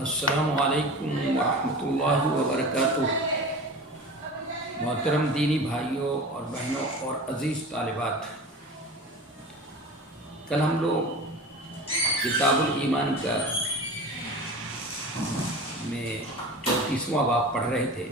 السلام علیکم ورحمۃ اللہ وبرکاتہ۔ محترم دینی بھائیوں اور بہنوں اور عزیز طالبات، کل ہم لوگ کتاب الایمان کا میں 34واں باب پڑھ رہے تھے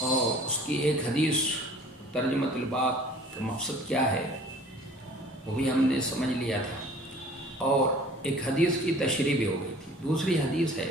اور اس کی ایک حدیث ترجمۃ الباب کا مقصد کیا ہے وہ بھی ہم نے سمجھ لیا تھا اور ایک حدیث کی تشریح بھی ہو گئی تھی۔ دوسری حدیث ہے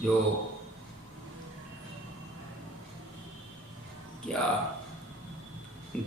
جو کیا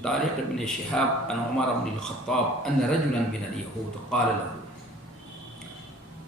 طارق بن شہاب عن عمر بن الخطاب ان رجلا من اليهود قال له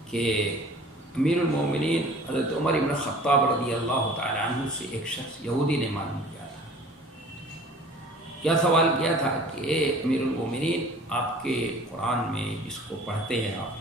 کہ امیر المومنین حضرت عمر بن الخطاب رضی اللہ تعالی عنہ سے ایک شخص یہودی نے معلوم کیا تھا۔ کیا سوال کیا تھا کہ اے امیر المومنین، آپ کے قرآن میں جس کو پڑھتے ہیں آپ،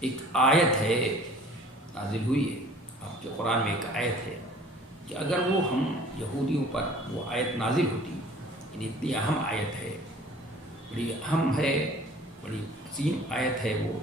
ایک آیت ہے نازل ہوئی ہے، آپ کے قرآن میں ایک آیت ہے کہ اگر وہ ہم یہودیوں پر وہ آیت نازل ہوتی، یعنی اتنی اہم آیت ہے، بڑی اہم ہے، بڑی عظیم آیت ہے، وہ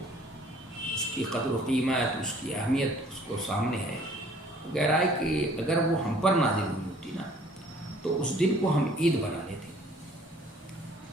اس کی قدر و قیمت، اس کی اہمیت اس کو سامنے ہے، وہ کہہ رہا ہے کہ اگر وہ ہم پر نازل ہوئی ہوتی نا تو اس دن کو ہم عید بنا لیتے۔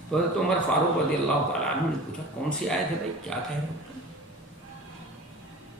تو حضرت عمر فاروق رضی اللہ تعالیٰ عنہ نے پوچھا کون سی آیت ہے بھائی، کیا کہہ رہے ہو؟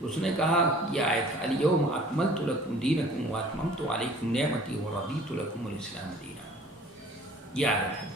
اس نے کہا یہ آیت ہے الیوم اکملت لکم دینکم واتممت علیکم نعمتی ورضیت لکم الاسلام دینا، یہ آیت ہے۔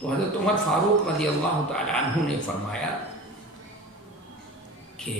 تو حضرت عمر فاروق رضی اللہ تعالیٰ عنہ نے فرمایا کہ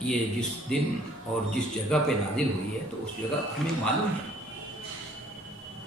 یہ جس دن اور جس جگہ پہ نازل ہوئی ہے تو اس جگہ ہمیں معلوم ہے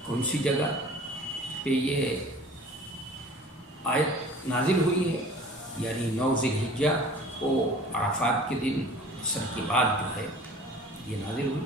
کون سی جگہ پہ یہ آیت نازل ہوئی ہے، یعنی 9 ذی الحجہ کو عرفات کے دن عصر کے بعد جو ہے یہ نازل ہوئی،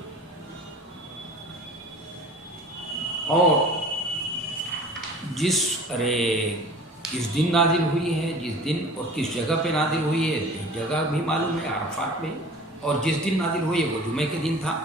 اور جس دن نازل ہوئی ہے، جس دن اور کس جگہ پہ نازل ہوئی ہے یہ جگہ بھی معلوم ہے عرفات میں، اور جس دن نازل ہوئی ہے وہ جمعے کے دن تھا،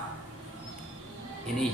یعنی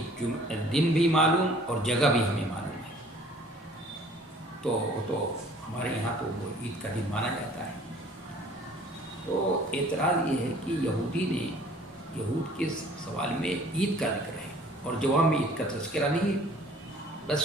دن بھی معلوم اور جگہ بھی ہمیں معلوم ہے۔ تو ہمارے یہاں تو وہ عید کا دن مانا جاتا ہے۔ تو اعتراض یہ ہے کہ یہود کے سوال میں عید کا ذکر ہے اور جواب میں عید کا تذکرہ نہیں ہے، بس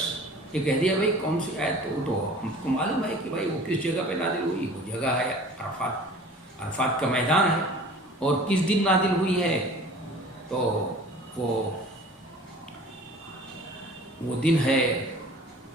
یہ کہہ دیا بھائی کون سی آیت، تو ہم کو معلوم ہے کہ بھائی وہ کس جگہ پہ نازل ہوئی، وہ جگہ ہے عرفات کا میدان ہے، اور کس دن نازل ہوئی ہے تو وہ دن ہے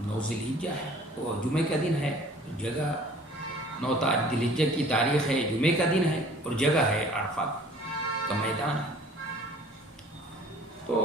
9 ذی الحجہ ہے، وہ جمعے کا دن ہے، جگہ 9 ذی الحجہ کی تاریخ ہے، جمعے کا دن ہے، اور جگہ ہے عرفات کا میدان ہے۔ تو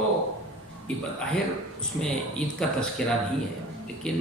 یہ بظاہر اس میں عید کا تذکرہ نہیں ہے، لیکن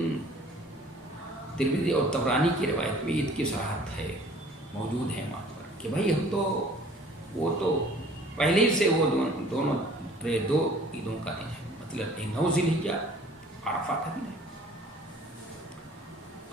ترمذی اور طبرانی کی روایت میں عید کی صحت ہے، موجود ہے وہاں پر کہ بھائی ہم تو وہ تو پہلے ہی سے وہ دونوں 2 عیدوں کا دن ہے، مطلب 9 ذی الحجہ عرفات کا دن ہے،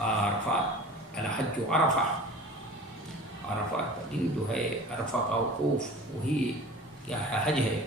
عرفات الحج عرفہ، عرفات کا دن جو ہے، عرفہ کا وقوف وہی کیا ہے، حج ہے،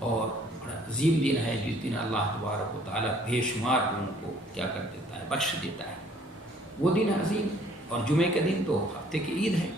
اور بڑا عظیم دن ہے جس دن اللہ تبارک و تعالیٰ بے شمار لوگوں کو کیا کر دیتا ہے، بخش دیتا ہے، وہ دن عظیم۔ اور جمعے کا دن تو ہفتے کی عید ہے،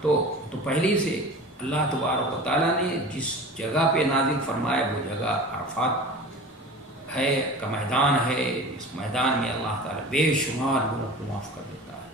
تو پہلے ہی سے اللہ تبارک و تعالیٰ نے جس جگہ پہ نازل فرمایا وہ جگہ عرفات ہے کا میدان ہے، اس میدان میں اللہ تعالیٰ بے شمار لوگوں کو معاف کر دیتا ہے۔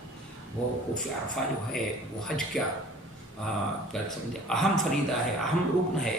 وہ وقوف عرفہ جو ہے وہ حج کیا سمجھے اہم فریضہ ہے، اہم رکن ہے،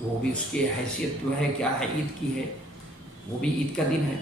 وہ بھی اس کی حیثیت جو ہے کیا ہے، عید کی ہے، وہ بھی عید کا دن ہے،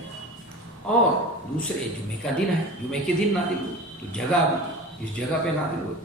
اور دوسرے جمعے کا دن ہے، جمعے کے دن نازل ہوئی، تو جگہ بھی اس جگہ پہ نازل ہوئی،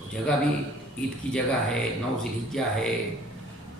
وہ جگہ بھی عید کی جگہ ہے، 9 ذی الحجہ ہے،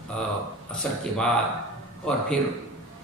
عصر کے بعد، اور پھر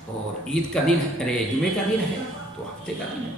اور عید کا دن ہے، جمعے کا دن ہے تو ہفتے کا دن ہے،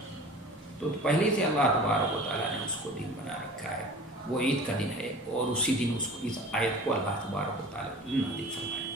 تو پہلے سے اللہ تبارک و تعالیٰ نے اس کو دن بنا رکھا ہے، وہ عید کا دن ہے، اور اسی دن اس آیت کو اللہ تبارک و تعالیٰ نے نازل فرمایا۔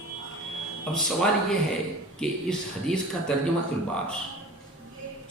اب سوال یہ ہے کہ اس حدیث کا ترجمۃ الباب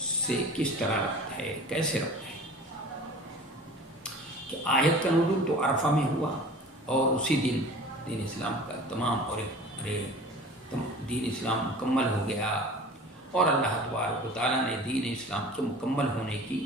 سے کس طرح ربط ہے، کیسے ربط ہے کہ آیت کا نزول تو عرفہ میں ہوا، اور اسی دین اسلام کا تمام اور دین اسلام مکمل ہو گیا، اور اللہ تبارک و تعالیٰ نے دین اسلام کے مکمل ہونے کی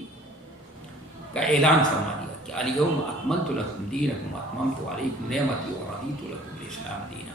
کا اعلان فرما دیا کہ الیوم اکملت لکم دینکم واتممت علیکم نعمتی ورضیت لکم الاسلام دینا۔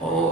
اور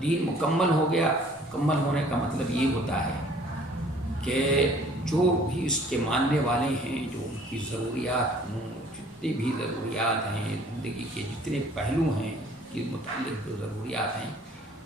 دین مکمل ہو گیا۔ مکمل ہونے کا مطلب یہ ہوتا ہے کہ جو بھی اس کے ماننے والے ہیں، جو ان کی ضروریات ہوں، جتنی بھی ضروریات ہیں، زندگی کے جتنے پہلو ہیں کے متعلق جو ضروریات ہیں،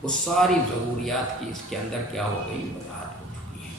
وہ ساری ضروریات کی اس کے اندر کیا ہو گئی، وضاحت ہو چکی ہے۔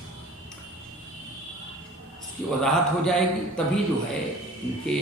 اس کی وضاحت ہو جائے گی تبھی جو ہے ان کے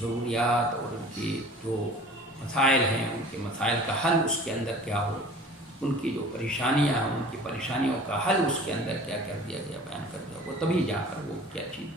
ضروریات اور ان کی جو مسائل ہیں، ان کے مسائل کا حل اس کے اندر کیا ہو، ان کی جو پریشانیاں ہیں، ان کی پریشانیوں کا حل اس کے اندر کیا کر دیا گیا، بیان کر دیا وہ، تبھی جا کر وہ کیا چیز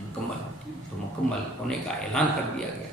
مکمل ہوتی ہے۔ تو مکمل ہونے کا اعلان کر دیا گیا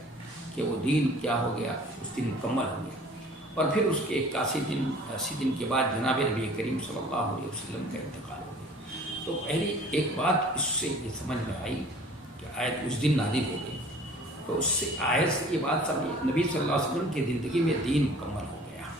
کہ وہ دین کیا ہو گیا، اس دن مکمل ہو گیا۔ اور پھر اس کے 81 دن کے بعد جناب نبی کریم صلی اللہ علیہ وسلم کا انتقال ہو گیا۔ تو پہلی ایک بات اس سے یہ سمجھ میں آئی کہ آیت اس دن نازل ہو گئی، تو اس سے آیت سے یہ بات سمجھ نبی صلی اللہ علیہ وسلم کی زندگی میں دین مکمل ہو گیا۔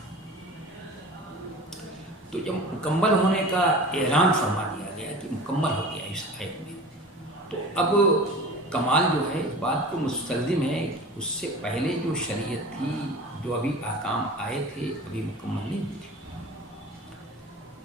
تو جب مکمل ہونے کا اعلان فرما دیا گیا کہ مکمل ہو گیا اس آیت میں، تو اب کمال جو ہے اس بات کو مستلزم ہے کہ اس سے پہلے جو شریعت تھی، جو ابھی احکام آئے تھے، ابھی مکمل نہیں ہوئی تھی۔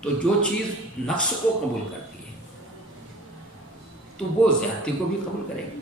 تو جو چیز نقص کو قبول کرتی ہے تو وہ زیادتی کو بھی قبول کرے گی۔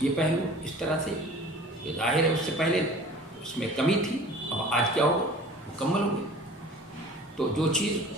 یہ پہلو اس طرح سے کہ ظاہر ہے اس سے پہلے اس میں کمی تھی، اب آج کیا ہوگا، مکمل ہو گئی۔ تو جو چیز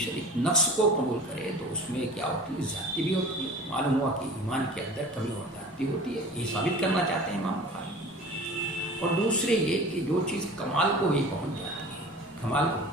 شریف نقص کو قبول کرے تو اس میں کیا ہوتی ہے، زیادتی بھی ہوتی ہے۔ معلوم ہوا کہ ایمان کے اندر کمی اور زیادتی ہوتی ہے، یہ ثابت کرنا چاہتے ہیں امام بخاری۔ اور دوسرے یہ کہ جو چیز کمال کو بھی پہنچ جاتی ہے، کمال کو،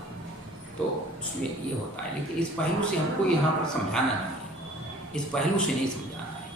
تو اس میں یہ ہوتا ہے۔ لیکن اس پہلو سے ہم کو یہاں پر سمجھانا نہیں ہے، اس پہلو سے نہیں سمجھانا ہے۔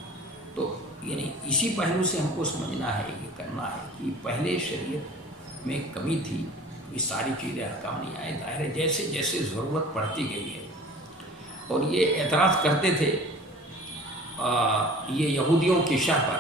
تو یعنی اسی پہلو سے ہم کو سمجھنا ہے، یہ کرنا ہے کہ پہلے شریعت میں کمی تھی، یہ ساری چیزیں احکام نہیں آئے۔ ظاہر ہے جیسے جیسے ضرورت پڑتی گئی ہے، اور یہ اعتراض کرتے تھے یہ یہودیوں کی شاہ پر،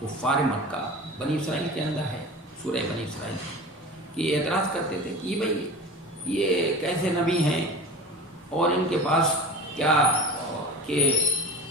کفار مکہ بنی اسرائیل کے اندر ہے سورہ بنی اسرائیل، کہ یہ اعتراض کرتے تھے کہ بھائی یہ کیسے نبی ہیں اور ان کے پاس کیا کہ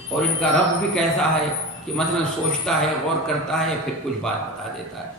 اور ان کا رب بھی کیسا ہے کہ مثلا سوچتا ہے، غور کرتا ہے، پھر کچھ بات بتا دیتا ہے،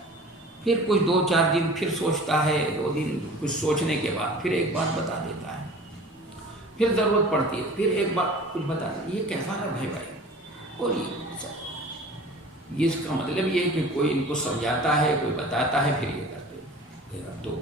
پھر کچھ 2-4 دن پھر سوچتا ہے، 2 دن کچھ سوچنے کے بعد پھر ایک بات بتا دیتا ہے، پھر ضرورت پڑتی ہے پھر ایک بات کچھ بتا دیتا ہے۔ یہ کیسا رب ہے بھائی؟ اور یہ اس کا مطلب یہ ہے کہ کوئی ان کو سمجھاتا ہے، کوئی بتاتا ہے، پھر یہ کرتے پھر تو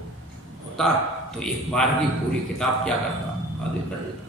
ہوتا تو ایک بار کی پوری کتاب کیا کرتا، حاضر کر دیتا۔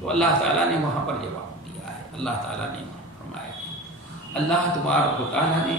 تو اللہ تعالیٰ نے وہاں پر جواب دیا ہے۔ اللہ تعالیٰ نے فرمایا کہ اللہ تبارک و تعالیٰ نے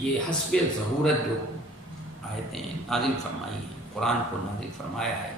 یہ حسب ضرورت جو آیتیں نازل فرمائی ہیں، قرآن کو نازل فرمایا ہے،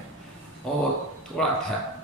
اور تھوڑا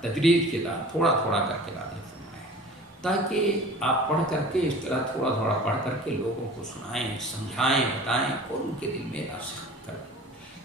تدریج کے ساتھ تھوڑا تھوڑا کر کے نازل فرمایا ہے، تاکہ آپ پڑھ کر کے اس طرح تھوڑا تھوڑا پڑھ کر کے لوگوں کو سنائیں، سمجھائیں، بتائیں، اور ان کے دل میں راسخ کریں۔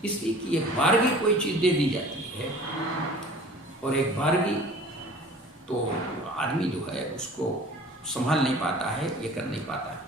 اس لیے کہ ایک بارگی کوئی چیز دے دی جاتی ہے، اور ایک بارگی تو آدمی جو ہے اس کو سنبھال نہیں پاتا ہے، یہ کر نہیں پاتا ہے۔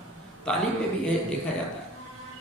تعلیم میں بھی یہ دیکھا جاتا ہے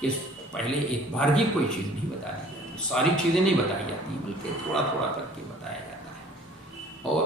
کہ پہلے ایک بارگی کوئی چیز نہیں بتائی جاتی، ساری چیزیں نہیں بتائی جاتی، بلکہ تھوڑا تھوڑا کر کے بتایا جاتا ہے۔ اور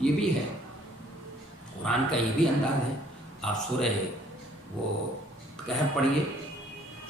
یہ بھی ہے قرآن کا، یہ بھی انداز ہے۔ آپ سورہ وہ کہف پڑھیے،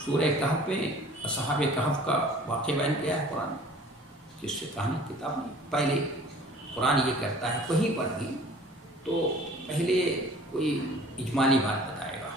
سورہ کہف میں اصحاب کہف کا واقعہ بیان کیا ہے قرآن، جس سے کہانی کتاب نہیں۔ پہلے قرآن یہ کرتا ہے کہیں پر بھی تو پہلے کوئی اجمالی بات بتائے گا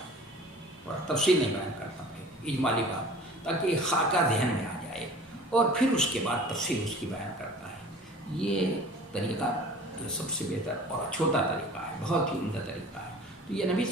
اور تفصیل نہیں بیان کرتا، پہلے اجمالی بات، تاکہ خاکہ ذہن میں آ جائے، اور پھر اس کے بعد تفصیل اس کی بیان کرتا ہے۔ یہ طریقہ یہ سب سے بہتر اور چھوٹا طریقہ ہے، بہت ہی عمدہ طریقہ ہے۔ تو یہ نبی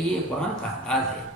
یہ قرآن کا انداز ہے۔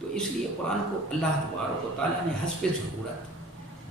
تو اس لیے قرآن کو اللہ تبارک و تعالیٰ نے حسب ضرورت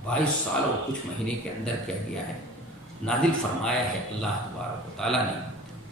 22 سال اور کچھ مہینے کے اندر کیا کیا ہے، نازل فرمایا ہے اللہ تبارک و تعالیٰ نے،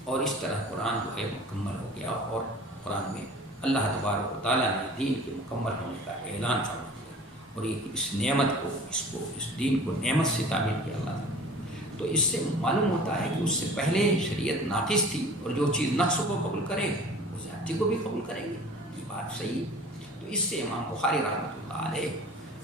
اور اس طرح قرآن جو ہے مکمل ہو گیا۔ اور قرآن میں اللہ تبارک و تعالیٰ نے دین کے مکمل ہونے کا اعلان فرما دیا، اور یہ اس نعمت کو اس دین کو نعمت سے تعبیر کیا اللہ تعالیٰ۔ تو اس سے معلوم ہوتا ہے کہ اس سے پہلے شریعت ناقص تھی، اور جو چیز نقص کو قبول کرے وہ زیادتی کو بھی قبول کریں گے، یہ بات صحیح ہے۔ تو اس سے امام بخاری رحمۃ اللہ علیہ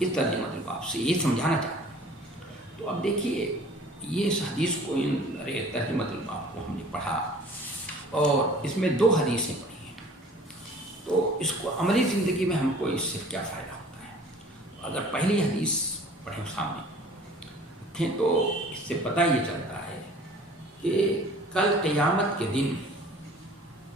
اس ترجمہ الباب سے یہ سمجھانا چاہتے ہیں۔ تو اب دیکھیے یہ اس حدیث کو، ترجمہ الباب کو ہم نے پڑھا، اور اس میں 2 حدیثیں پڑھی ہیں، تو اس کو عملی زندگی میں ہم کو اس سے کیا فائدہ ہوتا ہے؟ اگر پہلی حدیث پڑھیں سامنے اٹھیں تو اس سے پتہ یہ چلتا ہے کہ کل قیامت کے دن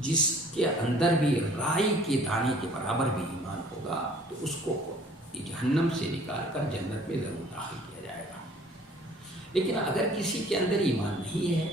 جس کے اندر بھی رائی کے دانے کے برابر بھی ایمان ہوگا تو اس کو جہنم سے نکال کر جنت میں ضرور داخل کیا جائے گا۔ لیکن اگر کسی کے اندر ایمان نہیں ہے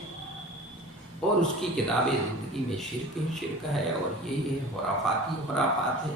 اور اس کی کتاب زندگی میں شرک ہے اور یہی ہے خرافات ہے،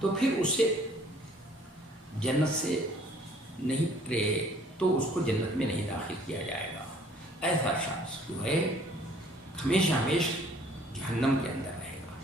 تو پھر اسے جنت سے نہیں رہے تو اس کو جنت میں نہیں داخل کیا جائے گا۔ ایسا شخص جو ہے ہمیشہ جہنم کے اندر رہے گا۔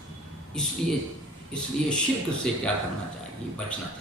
اس لیے شرک سے کیا کرنا چاہیے؟ بچنا چاہیے،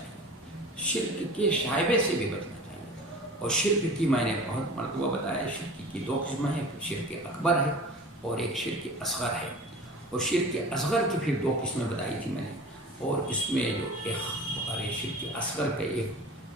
شرک کے شائبے سے بھی بچنا چاہیے۔ اور شرک کی میں نے بہت مرتبہ بتایا، شرک کی 2 قسمیں ہیں، شرک اکبر ہے اور ایک شرک اصغر ہے۔ اور شرک اصغر کی پھر 2 قسمیں بتائی تھی میں نے، اور اس میں جو ایک شرک اصغر کا ایک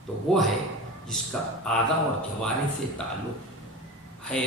تو وہ ہے جس کا اعضاء اور جوارح سے تعلق ہے،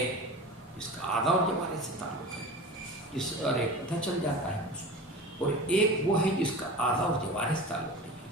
جس اور ایک پتہ چل جاتا ہے اس کو، اور ایک وہ ہے جس کا اعضاء اور جوارح سے تعلق نہیں ہے،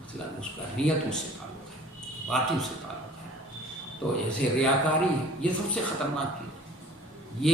مثلا اس کا نیتوں سے تعلق ہے، باطن سے تعلق ہے۔ تو جیسے ریاکاری ہے، یہ سب سے خطرناک چیز،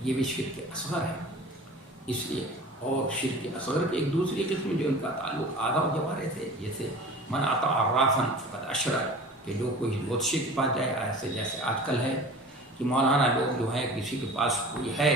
یہ بھی شرک اصغر ہے۔ اس لیے اور شرک اصغر کی ایک دوسری قسم جو ان کا تعلق اعضاء و جوارح سے، جیسے من اطاع عرافا فقد اشرک، کہ جو کوئی جوتشی کے پاس جائے، ایسے جیسے آج کل ہے کہ مولانا لوگ جو ہے کسی کے پاس کوئی ہے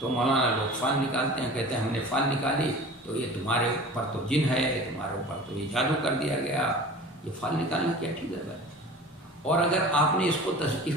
تو مولانا لوگ فال نکالتے ہیں، کہتے ہیں ہم نے فال نکالی تو یہ تمہارے اوپر تو جن ہے، تمہارے اوپر تو یہ جادو کر دیا گیا۔ یہ فال نکالنا کیا ٹھیک ہے؟ اور اگر آپ نے اس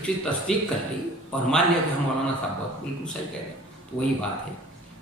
کی تصدیق کر لی اور مان لیا کہ ہم مولانا صاحب بہت بالکل صحیح کہہ رہے ہیں، تو وہی بات ہے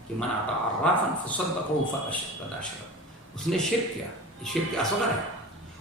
کہ من اطاع عرافا فصدقه فقد اشرک، اس نے شرک کیا۔ یہ شرک اصغر ہے،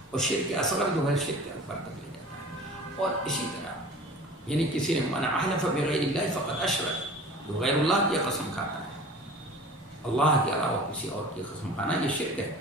اور شرک اصغر جو ہے شرک اکبر تک لے جاتا ہے۔ اور اسی طرح یعنی کسی نے من حلف بغیر اللہ فقد اشرک، جو غیر اللہ کی قسم کھاتا ہے، اللہ کے علاوہ کسی اور کی قسم کھانا، یہ شرک ہے۔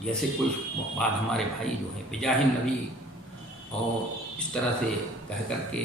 جیسے کچھ بعد ہمارے بھائی جو ہے بجاہ نبی اور اس طرح سے کہہ کر کے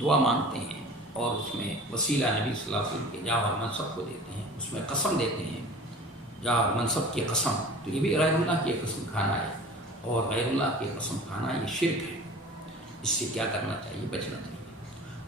دعا مانگتے ہیں اور اس میں وسیلہ نبی صلی اللہ علیہ وسلم کے جاہ اور منصب کو دیتے ہیں، اس میں قسم دیتے ہیں، جاہ اور منصب کی قسم، تو یہ بھی غیر اللہ کی قسم کھانا ہے، اور غیر اللہ کی قسم کھانا یہ شرک ہے۔ اس سے کیا کرنا چاہیے؟ بچنا چاہیے۔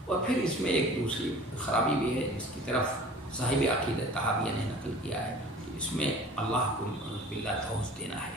اور پھر اس میں ایک دوسری خرابی بھی ہے جس کی طرف صاحب عقیدہ طحاویہ نے نقل کیا ہے کہ اس میں اللہ کو باللہ توحید دینا ہے۔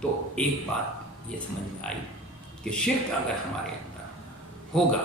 تو ایک بات یہ سمجھ میں آئی کہ شرک اگر ہمارے اندر ہوگا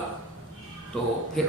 تو پھر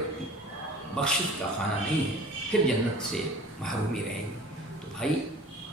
بخشش کا خانہ نہیں ہے، پھر جنت سے محرومی رہیں گی۔ تو بھائی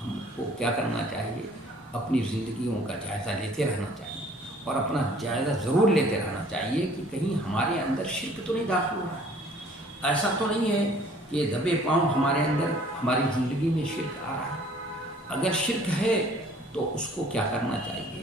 ہم کو کیا کرنا چاہیے؟ اپنی زندگیوں کا جائزہ لیتے رہنا چاہیے، اور اپنا جائزہ ضرور لیتے رہنا چاہیے کہ کہیں ہمارے اندر شرک تو نہیں داخل ہو رہا ہے۔ ایسا تو نہیں ہے کہ دبے پاؤں ہمارے اندر ہماری زندگی میں شرک آ رہا ہے۔ اگر شرک ہے تو اس کو کیا کرنا چاہیے؟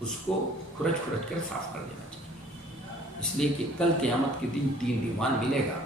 اس کو کھرچ کر صاف کر دینا چاہیے، اس لیے کہ کل قیامت کے دن 3 دیوان ملے گا،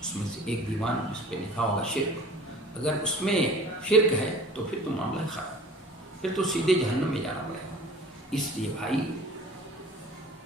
اس میں سے ایک دیوان جس پہ لکھا ہوگا شرک، اگر اس میں شرک ہے تو پھر تو معاملہ خراب، پھر تو سیدھے جہنم میں جانا پڑے گا۔ اس لیے بھائی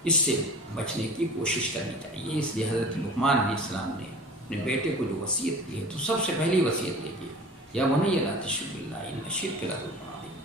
اس سے بچنے کی کوشش کرنی چاہیے۔ اس لیے حضرت لقمان علیہ السلام نے اپنے بیٹے کو جو وصیت کی ہے تو سب سے پہلی وصیت یہ کی ہے، یا بنی لا تشرک باللہ ان الشرک لظلم عظیم۔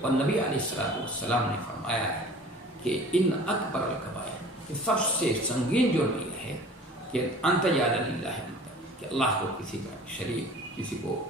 اور نبی علیہ السلام نے فرمایا ہے کہ ان اکبر الکبائر، کہ سب سے سنگین جرم یہ ہے کہ انت یاد للہ کہ اللہ کو کسی کا شریک، کسی کو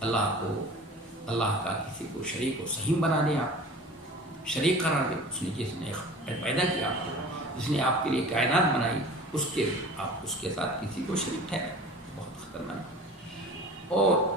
اللہ کا کسی کو شریک و سہیم بنا دیں، آپ شریک قرار دیں۔ اس نے جس نے پیدا کیا آپ کو، جس نے آپ کے لیے کائنات بنائی، آپ اس کے ساتھ کسی کو شریک ٹھہرائیں، بہت خطرناک۔ اور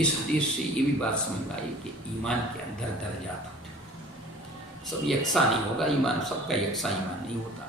اس حدیث سے یہ بھی بات سمجھ میں آئی کہ ایمان کے اندر درجات ہوتے ہیں، سب یکساں نہیں ہوگا ایمان، سب کا یکساں ایمان نہیں ہوتا،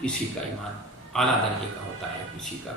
کسی کا ایمان اعلیٰ درجے کا ہوتا ہے، کسی کا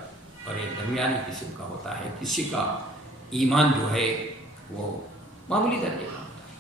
بڑے درمیانی قسم کا ہوتا ہے، کسی کا ایمان جو ہے وہ معمولی درجے کا ہوتا ہے۔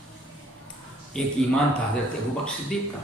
ایک ایمان تھا حضرت ابوبکر صدیق کا،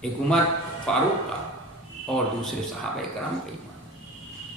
ایک عمر فاروق کا، اور دوسرے صحابہ کرام کا ایمان،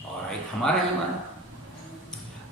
اور ایک ہمارا ایمان،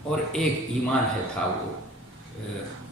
اور ایک ایمان تھا وہ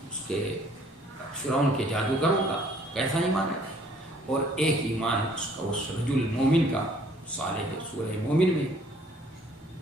اس کے فرعون کے جادوگروں کا، کیسا ایمان ہے، اور ایک ایمان اس کا اس رجل مومن کا صالح سورہ مومن میں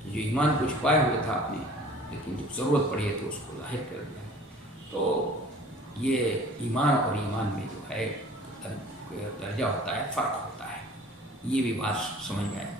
کہ جو ایمان کو چھپائے ہوئے تھا آپ نے، لیکن جب ضرورت پڑی ہے تو اس کو ظاہر کر دیا۔ تو یہ ایمان اور ایمان میں جو ہے درجہ ہوتا ہے، فرق ہوتا ہے، یہ بھی بات سمجھ میں آئے۔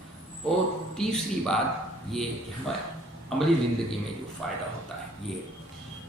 اور تیسری بات یہ کہ ہمارے عملی زندگی میں جو فائدہ ہوتا ہے یہ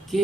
کہ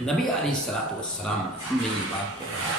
نبی علیہ الصلوۃ والسلام نے یہ بات کہا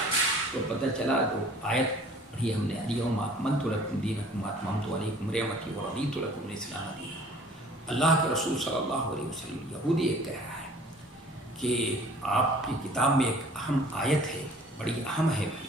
تو پتہ چلا جو آیت پڑھی ہم نے، الیوم اکملت لکم دینکم واتممت علیکم نعمتی ورضیت لکم الاسلام دینا۔ اللہ کے رسول صلی اللہ علیہ وسلم یہودی ایک کہہ رہا ہے کہ آپ کی کتاب میں ایک اہم آیت ہے، بڑی اہم ہے بھائی،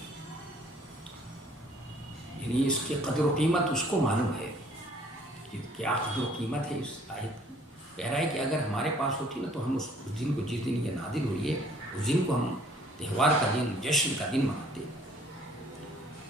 یعنی اس کی قدر و قیمت اس کو معلوم ہے کہ کیا قدر و قیمت ہے اس آیت کی۔ کہہ رہا ہے کہ اگر ہمارے پاس ہوتی نا تو ہم اس دن کو، جس دن یہ نازل ہوئی ہے اس دن کو ہم تہوار کا دن، جشن کا دن مناتے۔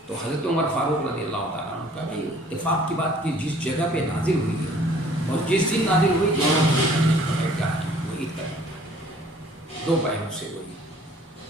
تو حضرت عمر فاروق رضی اللہ تعالیٰ عنہ کا بھی اتفاق کی بات کی، جس جگہ پہ نازل ہوئی ہے اور جس دن نازل ہوئی تھی وہ عید کا دن، دو پہلو سے وہی،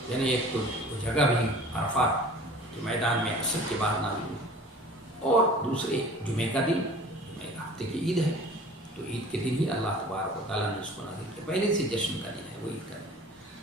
یعنی ایک تو وہ جگہ بھی عرفات کے میدان میں عصر کے بعد نازل ہوئی، اور دوسرے جمعہ کا دن، جمعہ ہفتے کی عید ہے، تو عید کے دن ہی اللہ تبارک و تعالیٰ نے اس کو نازل کیا، پہلے سے جشن کا دن ہے وہ عید کا دن۔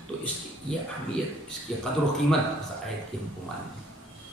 تو اس کی یہ اہمیت، اس کی قدر و قیمت اس آیت کی ہم کو معلوم ہے۔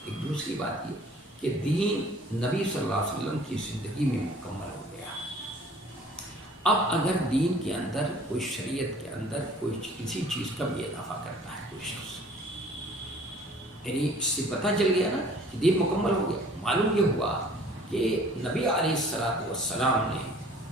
ایک دوسری بات یہ کہ دین نبی صلی اللہ علیہ وسلم کی زندگی میں مکمل ہو گیا۔ اب اگر دین کے اندر کوئی، شریعت کے اندر کوئی کسی چیز کا بھی اضافہ کرتا ہے کوئی شخص، یعنی اس سے پتہ چل گیا نا کہ دین مکمل ہو گیا۔ معلوم یہ ہوا کہ نبی علیہ الصلوۃ والسلام نے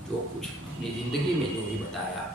جو کچھ اپنی زندگی میں جو بھی بتایا،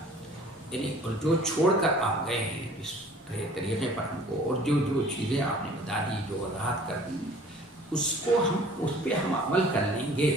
یعنی اور جو چھوڑ کر آپ گئے ہیں اس طریقے پر ہم کو، اور جو چیزیں آپ نے بتا دی، جو وضاحت کر دی، اس کو ہم، اس پہ ہم عمل کر لیں گے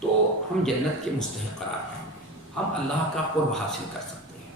تو ہم جنت کے مستحق قرار پائیں گے، ہم اللہ کا قرب حاصل کر سکتے ہیں۔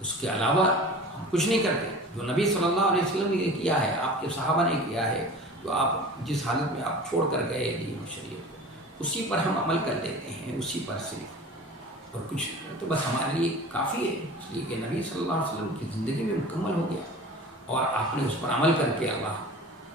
اس کے علاوہ ہم کچھ نہیں کرتے۔ جو نبی صلی اللہ علیہ وسلم نے کیا ہے، آپ کے صحابہ نے کیا ہے، جو آپ جس حالت میں آپ چھوڑ کر گئے دین و شریعت کو، اسی پر ہم عمل کر لیتے ہیں، اسی پر صرف، اور کچھ تو بس ہمارے لیے کافی ہے، اس لیے کہ نبی صلی اللہ علیہ وسلم کی زندگی میں مکمل ہو گیا، اور آپ نے اس پر عمل کر کے اللہ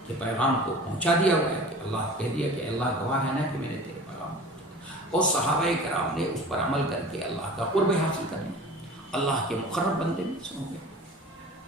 کے پیغام کو پہنچا دیا ہوا ہے، کہ اللہ کہہ دیا کہ اللہ گواہ ہے نا کہ میں نے تیرے پیغام کو، اور صحابہ کرام نے اس پر عمل کر کے اللہ کا قرب حاصل کر لیا، اللہ کے مقرب بندے میں سے ہو گئے،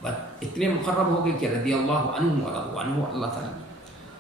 بس اتنے مقرب ہو گئے کہ رضی اللہ عنہ ورضوا عنہ اللہ تعالیٰ نے۔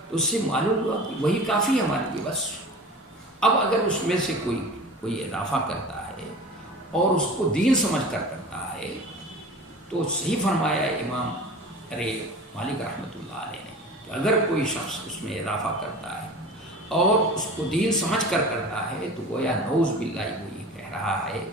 تو اس سے معلوم ہوا کہ وہی کافی ہے ہمارے لیے بس۔ اب اگر اس میں سے کوئی اضافہ کرتا ہے اور اس کو دین سمجھ کر کرتا ہے تو صحیح فرمایا امام مالک رحمۃ اللہ علیہ نے کہ اگر کوئی شخص اس میں اضافہ کرتا ہے اور اس کو دین سمجھ کر کرتا ہے تو گویا نعوذ باللہ وہ یہ کہہ رہا ہے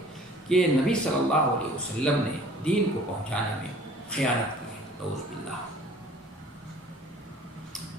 کہ نبی صلی اللہ علیہ وسلم نے دین کو پہنچانے میں خیانت کی ہے، نعوذ باللہ۔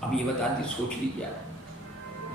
اب یہ بتا دی، سوچ لیجیے،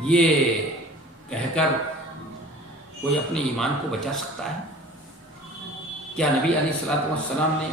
یہ کہہ کر کوئی اپنے ایمان کو بچا سکتا ہے؟ کیا نبی علیہ الصلوۃ والسلام نے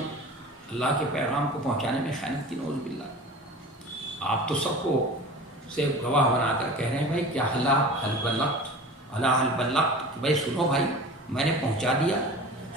اللہ کے پیغام کو پہنچانے میں خیانت کی؟ نعوذ باللہ۔ آپ تو سب کو سے گواہ بنا کر کہہ رہے ہیں بھائی کیا حل بلغت، کہ بھائی سنو بھائی میں نے پہنچا دیا،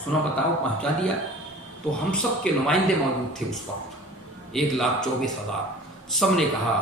سنو بتاؤ پہنچا دیا۔ تو ہم سب کے نمائندے موجود تھے اس وقت، 1,24,000، سب نے کہا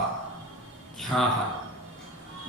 کہ ہاں ہاں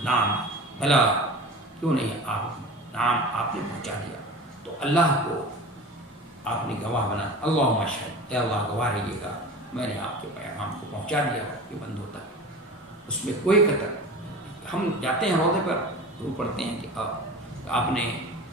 نام بھلا کیوں نہیں، آپ نام آپ نے پہنچا دیا۔ تو اللہ کو آپ نے گواہ بنا، اللہم اشہد، اے اللہ گواہ رہیے گا میں نے آپ کے پیغام کو پہنچا دیا کہ بندوں تک، اس میں کوئی قطر۔ ہم جاتے ہیں روضے پر، رو پڑھتے ہیں کہ آپ نے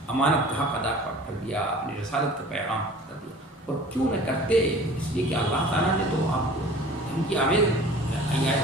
امانت کا حق ادا کر دیا، آپ نے رسالت کا پیغام کر دیا، اور کیوں نہ کرتے؟ اس لیے کہ اللہ تعالیٰ نے تو آپ کو ان کی آمیز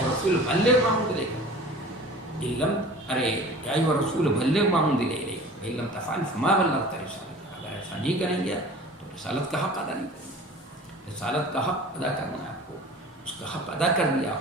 رسول بلغ ما انزل الیک، ارے یا ایھا الرسول بلغ ما انزل الیک وان لم تفعل فما بلغت رسالتہ، اگر ایسا نہیں کریں گے تو رسالت کا حق ادا نہیں کریں گے۔ رسالت کا حق ادا کرنا ہے آپ کو، اس کا حق ادا کر دیا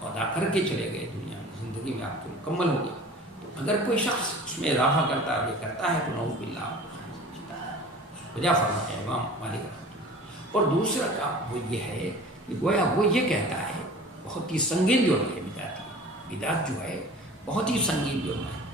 اور ادا کر کے چلے گئے، دنیا میں زندگی میں آپ کی مکمل ہو گیا۔ تو اگر کوئی شخص اس میں اضافہ کرتا ہے، یہ کرتا ہے، تو نعوذ باللہ آپ کو سمجھتا ہے، وجہ فرماتے ہیں امام مالک رحمۃ اللہ۔ اور دوسرا کام وہ یہ ہے کہ گویا وہ یہ کہتا ہے، بہت ہی سنگین جرم ہے بدعت جو ہے، بہت ہی سنگین جرم ہے،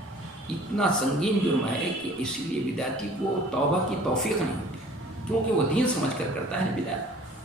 اتنا سنگین جرم ہے کہ اسی لیے بدعتی کو توبہ کی توفیق نہیں ہوتی، کیونکہ وہ دین سمجھ کر کرتا ہے،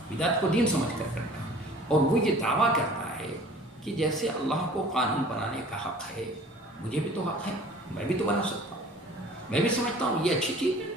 بدعت کو دین سمجھ کر کرتا ہے، اور وہ یہ دعویٰ کرتا ہے کہ کہ جیسے اللہ کو قانون بنانے کا حق ہے، مجھے بھی تو حق ہے، میں بھی تو بنا سکتا ہوں، میں بھی سمجھتا ہوں یہ اچھی چیز ہے۔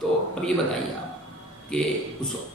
تو اب یہ بتائیے آپ کہ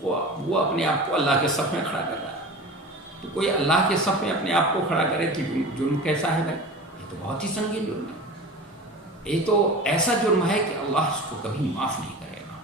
وہ اپنے آپ کو اللہ کے صف میں کھڑا کر رہا ہے، تو کوئی اللہ کے صف میں اپنے آپ کو کھڑا کرے کہ جرم کیسا ہے بھائی؟ یہ تو بہت ہی سنگین جرم ہے، یہ تو ایسا جرم ہے کہ اللہ اس کو کبھی معاف نہیں کرے گا۔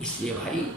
اس لیے بھائی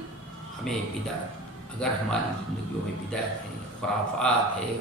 ہمیں بدعت، اگر ہماری زندگیوں میں بدعت ہے، خرافات ہے،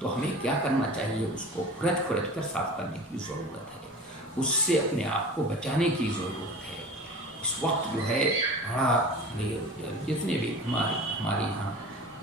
تو ہمیں کیا کرنا چاہیے؟ اس کو کھرچ کر صاف کرنے کی ضرورت ہے، اس سے اپنے آپ کو بچانے کی ضرورت ہے۔ اس وقت جو ہے بڑا جتنے بھی ہمارے یہاں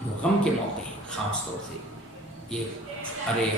جو غم کے موقع ہیں، خاص طور سے یہ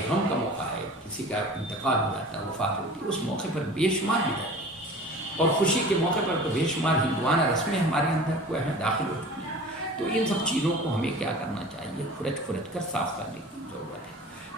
غم کا موقع ہے، کسی کا انتقال ہو جاتا ہے، وفات ہوتی ہے، اس موقع پر بے شمار بدعت، اور خوشی کے موقع پر تو بے شمار ہندوانہ رسمیں ہمارے اندر کو ہمیں داخل ہو چکی ہیں۔ تو ان سب چیزوں کو ہمیں کیا کرنا چاہیے؟ کھرچ کر صاف کرنے کی ضرورت ہے۔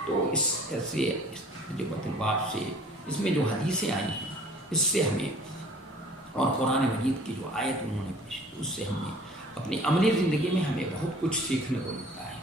تو اس سے جبت الباب سے اس میں جو حدیثیں آئی ہیں، اس سے ہمیں، اور قرآن مجید کی جو آیت انہوں نے پیش کی، اس سے ہمیں اپنی عملی زندگی میں ہمیں بہت کچھ سیکھنے کو ملتا ہے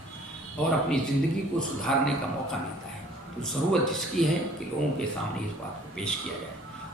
اور اپنی زندگی کو سدھارنے کا موقع ملتا ہے۔ تو ضرورت اس کی ہے کہ لوگوں کے سامنے اس بات کو پیش کیا جائے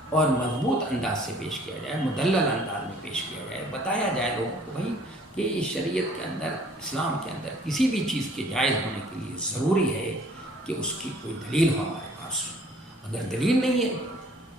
اور مضبوط انداز سے پیش کیا جائے، مدلل انداز میں پیش کیا جائے، بتایا جائے لوگوں کو بھائی کہ اس شریعت کے اندر، اسلام کے اندر کسی بھی چیز کے جائز ہونے کے لیے ضروری ہے کہ اس کی کوئی دلیل ہو ہمارے پاس۔ اگر دلیل نہیں ہے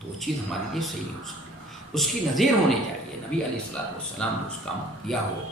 تو وہ چیز ہمارے لیے صحیح نہیں ہو سکتی، اس کی نظیر ہونی چاہیے۔ نبی علیہ السلام نے اس کام کو کیا ہو،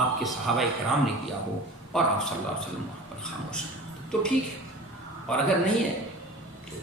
آپ کے صحابہ کرام نے کیا ہو، اور آپ صلی اللہ علیہ وسلم وہاں پر خاموش ہیں تو ٹھیک ہے، اور اگر نہیں ہے تو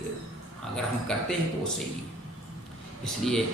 اگر ہم کرتے ہیں تو وہ صحیح نہیں ہے۔ اس لیے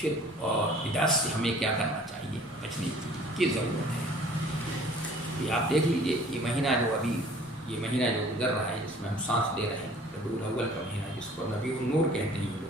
شرک اور بدعت سے ہمیں کیا کرنا چاہیے؟ بچنے کی ضرورت ہے۔ یہ آپ دیکھ لیجئے، یہ مہینہ جو گزر رہا ہے، جس میں ہم سانس لے رہے ہیں، ربیع الاول کا مہینہ، جس کو ربیع النور کہتے ہیں یہ لوگ،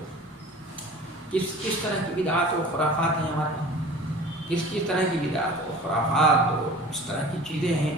کس طرح کی بدعات و خرافات ہیں ہمارے یہاں، کس طرح کی بدعات و خرافات اور اس طرح کی چیزیں ہیں۔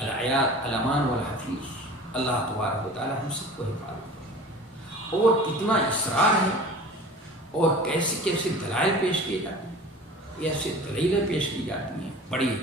الآیات الامان والحفیظ، اللہ تبارک و تعالی ہم سب کو حفاظت کرے۔ اور کتنا اصرار ہے، اور کیسے دلائل پیش کیے جاتے ہیں، ایسے دلیلیں پیش کی جاتی ہیں بڑی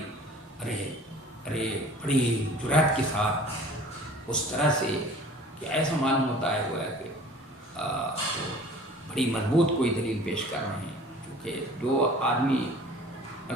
بڑی جرات کے ساتھ، اس طرح سے کہ ایسا معلوم ہوتا ہے ہوا ہے کہ بڑی مضبوط کوئی دلیل پیش کر رہے ہیں، کیونکہ جو آدمی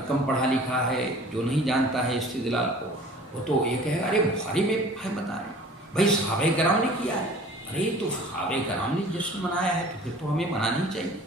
کم پڑھا لکھا ہے، جو نہیں جانتا ہے استدلال کو، وہ تو یہ کہے ارے بخاری میں ہے بتا رہے ہیں، بھائی صحابہ کرام نے کیا ہے، ارے تو صحابہ کرام نے جشن منایا ہے تو پھر تو ہمیں منانی چاہیے۔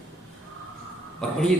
اور بڑی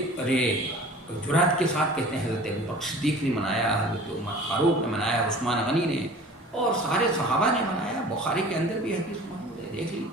جرات کے ساتھ کہتے ہیں حضرت ابوبکر صدیق نے منایا، حضرت عمر فاروق نے منایا، عثمان غنی نے، اور سارے صحابہ نے منایا۔ بخاری کے اندر بھی حدیث موجود ہے، دیکھ لی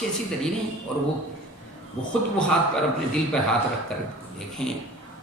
کیسی دلیلیں، اور وہ خود وہ ہاتھ پر اپنے دل پہ ہاتھ رکھ کر دیکھیں،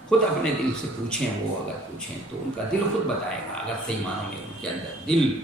خود اپنے دل سے پوچھیں، وہ اگر پوچھیں تو ان کا دل خود بتائے گا، اگر صحیح معنوں میں ان کے اندر دل،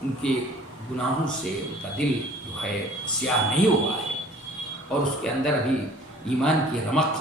ان کے گناہوں سے ان کا دل جو ہے سیاہ نہیں ہوا ہے، اور اس کے اندر ابھی ایمان کی رمق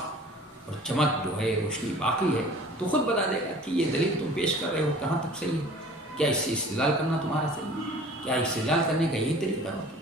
اور چمک جو ہے، روشنی باقی ہے، تو خود بتا دے گا کہ یہ دلیل تم پیش کر رہے ہو کہاں تک صحیح ہے، کیا اس سے استدلال کرنا تمہارا صحیح ہے، کیا استدلال کرنے کا یہی طریقہ ہوتا ہے۔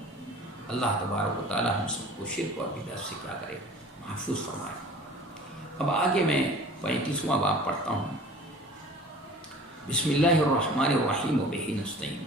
اللہ تبارک و تعالی ہم سب کو شرک اور بدعت سے کیا کرے؟ محفوظ فرمائے۔ اب آگے میں 35واں باب پڑھتا ہوں۔ بسم اللہ الرحمن الرحیم وبہ نستعین۔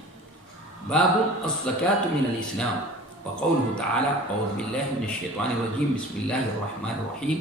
باب الزکاة من الاسلام وقوله تعالی اعوذ باللہ من الشیطان الرجیم بسم اللہ الرحمن الرحیم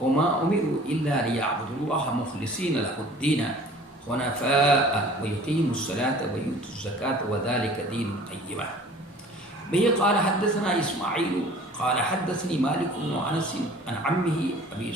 وما امروا الا ليعبدوا الله مخلصین له الدین حنفاء ويقيموا الصلاة ويؤتوا الزکاة وذلك دین القیمہ۔ به قال حدثنا اسماعیل قال حدثني مالك بن انس عن عمه ابي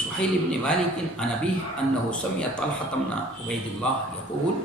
سهيل بن مالك عن ابيه انه سمع طلحة بن عبيد الله يقول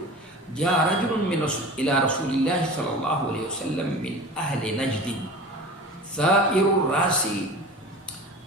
جاء رجل الى رسول الله صلى الله عليه وسلم من اهل نجد ثائر الراس،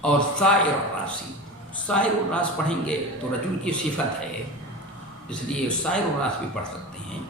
اور ثائر الراس پڑھیں گے تو رجل کی صفت ہے، اس لیے ثائر الراس بھی پڑھ سکتے ہیں،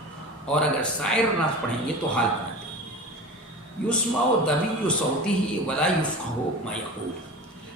اور اگر ثائر الراس پڑھیں گے تو حال بناتے ہیں۔ یسمع دبی صوته ولا يفقه ما يقول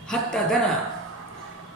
حتى دنا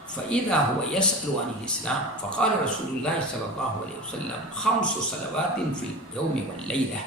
فإذا هو يسأل عن الإسلام فقال رسول الله صلى الله عليه وسلم 5 صلوات في اليوم والليلة،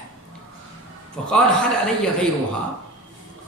فقال هل علي غيرها؟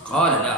قال لا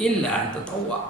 إلا أن تطوع۔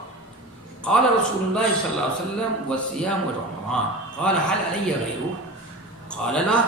قال رسول الله صلى الله عليه وسلم وصيام رمضان، قال هل علي غيره؟ قال لا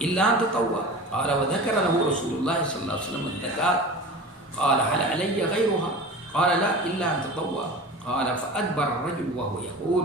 إلا أن تطوع قال وذكر له رسول الله صلى الله عليه وسلم الزكاة قال هل علي غيرها قال لا إلا أن تطوع قال فأدبر الرجل وهو يقول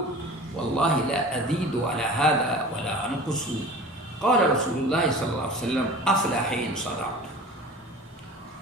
والله لا أزيد على هذا ولا أنقص قال رسول الله صلى الله عليه وسلم أفلح إن صدقت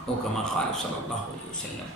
او كما قال صلی اللہ علیہ وسلم۔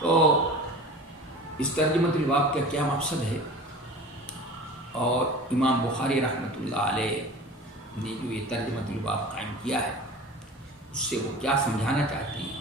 تو اس ترجمۃ الباب کا کیا مقصد ہے اور امام بخاری رحمۃ اللہ علیہ نے جو یہ ترجمۃ الباب قائم کیا ہے اس سے وہ کیا سمجھانا چاہتے ہیں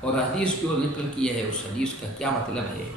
اور حدیث جو نقل کی ہے اس حدیث کا کیا مطلب ہے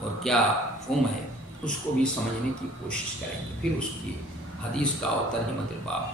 اور کیا مفہوم ہے اس کو بھی سمجھنے کی کوشش کریں گے۔ پھر اس کی حدیث کا اور ترجمۃ الباب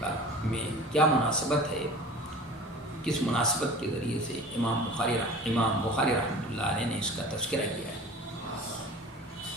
کا میں کیا مناسبت ہے، کس مناسبت کے ذریعے سے امام بخاری رحمۃ اللہ علیہ نے اس کا تذکرہ کیا ہے۔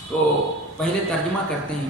تو پہلے ترجمہ کرتے ہیں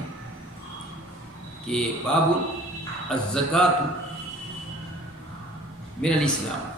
کہ باب الزکوٰۃ من الاسلام،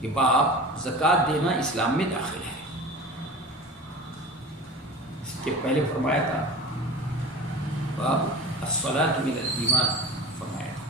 کہ باب زکوٰۃ دینا اسلام میں داخل ہے۔ اس کے پہلے فرمایا تھا باب الصلاۃ من الایمان فرمایا تھا،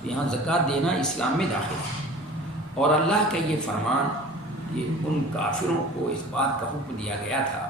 تو یہاں زکوٰۃ دینا اسلام میں داخل ہے۔ اور اللہ کا یہ فرمان یہ ان کافروں کو اس بات کا حکم دیا گیا تھا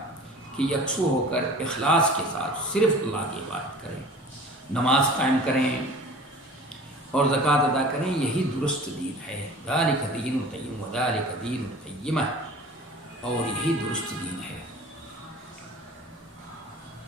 کہ یکسو ہو کر اخلاص کے ساتھ صرف اللہ کی عبادت کریں، نماز قائم کریں اور زکوٰۃ ادا کریں، یہی درست دین ہے۔ ذالک دین القیم وذالک دین القیمہ، اور یہی درست دین ہے۔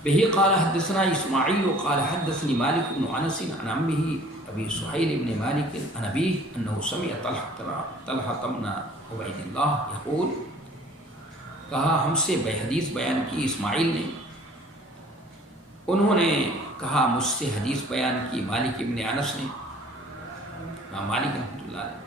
بہی قال حدثنا اسماعیل قال حدثني مالک بن انس عن عمه ابی سہیل بن مالک عن ابیہ انہ سمع طلحہ بن عبید اللہ یقول، کہا ہم سے حدیث بیان کی اسماعیل نے، انہوں نے کہا مجھ سے حدیث بیان کی مالک ابن انس نے، مالک رحمۃ اللہ علیہ،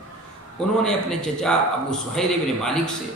انہوں نے اپنے چچا ابو سہیل ابن مالک سے،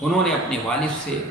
انہوں نے اپنے والد سے،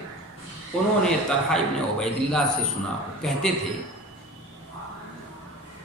انہوں نے طلحہ ابن عبید اللہ سے سنا، وہ کہتے تھے،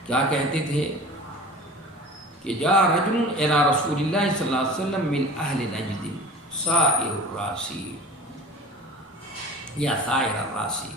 کیا کہتے تھے کہ جا رجل الی رسول اللہ صلی اللہ علیہ وسلم من اہل نجد سائر الراسی یا سائر الراسی،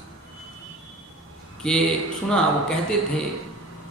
کہ سنا وہ کہتے تھے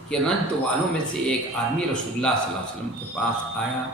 کہ نجد والوں میں سے ایک آدمی رسول اللہ صلی اللہ علیہ وسلم کے پاس آیا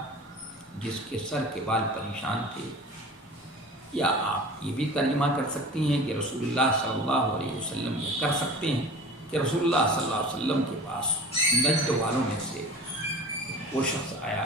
جس کے سر کے بال پریشان تھے، یا آپ یہ بھی ترجمہ کر سکتی ہیں کہ رسول اللہ صلی اللہ علیہ وسلم یہ کر سکتے ہیں کہ رسول اللہ صلی اللہ علیہ وسلم کے پاس نجد والوں میں سے وہ شخص آیا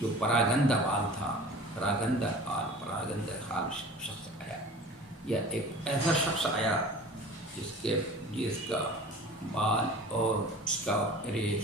جو پراگندہ بال تھا، پراگندہ خال شخص آیا، یا ایک ایسا شخص آیا جس کا بال اور اس کا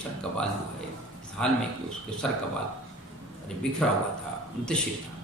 سر کا بال جو ہے اس حال میں کہ اس کے سر کا بال بکھرا ہوا تھا، منتشر تھا۔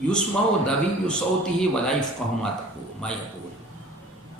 یسمع دوی صوتہ ولا یفقہ ما یقول،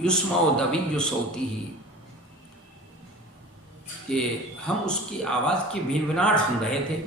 یسمع دوی صوتہ، کہ ہم اس کی آواز کی بھنبھناہٹ سن رہے تھے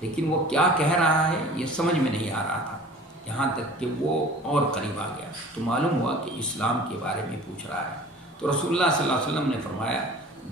لیکن وہ کیا کہہ رہا ہے یہ سمجھ میں نہیں آ رہا تھا، یہاں تک کہ وہ اور قریب آ گیا تو معلوم ہوا کہ اسلام کے بارے میں پوچھ رہا ہے۔ تو رسول اللہ صلی اللہ علیہ وسلم نے فرمایا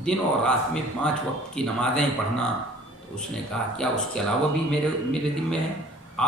دن اور رات میں 5 وقت کی نمازیں پڑھنا، تو اس نے کہا کیا اس کے علاوہ بھی میرے دل میں ہے؟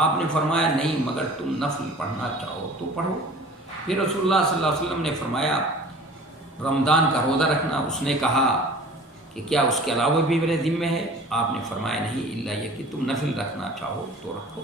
آپ نے فرمایا نہیں مگر تم نفل پڑھنا چاہو تو پڑھو۔ پھر رسول اللہ صلی اللہ علیہ وسلم نے فرمایا رمضان کا روزہ رکھنا، اس نے کہا کہ کیا اس کے علاوہ بھی میرے ذمہ ہے؟ آپ نے فرمایا نہیں الا یہ کہ تم نفل رکھنا چاہو تو رکھو۔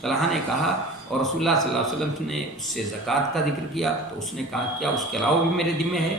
طلحہ نے کہا اور رسول اللہ صلی اللہ علیہ وسلم نے اس سے زکوٰۃ کا ذکر کیا تو اس نے کہا کیا اس کے علاوہ بھی میرے ذمہ ہے؟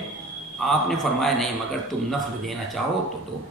آپ نے فرمایا نہیں مگر تم نفل دینا چاہو تو دو۔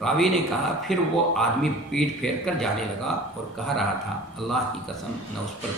راوی نے کہا پھر وہ آدمی پیٹ پھیر کر جانے لگا اور کہہ رہا تھا اللہ کی قسم نہ اس پر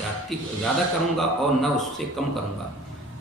زیادہ کروں گا اور نہ اس سے کم کروں گا۔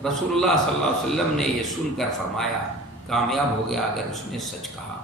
رسول اللہ صلی اللہ علیہ وسلم نے یہ سن کر فرمایا کامیاب ہو گیا اگر اس نے سچ کہا۔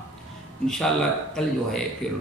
انشاءاللہ کل جو ہے پھر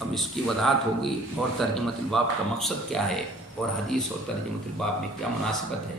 اب اس کی وضاحت ہوگی اور ترجمۃ الباب کا مقصد کیا ہے اور حدیث اور ترجمۃ الباب میں کیا مناسبت ہے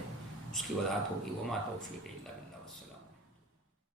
اس کی وضاحت ہوگی۔ وما توفیق الا باللہ۔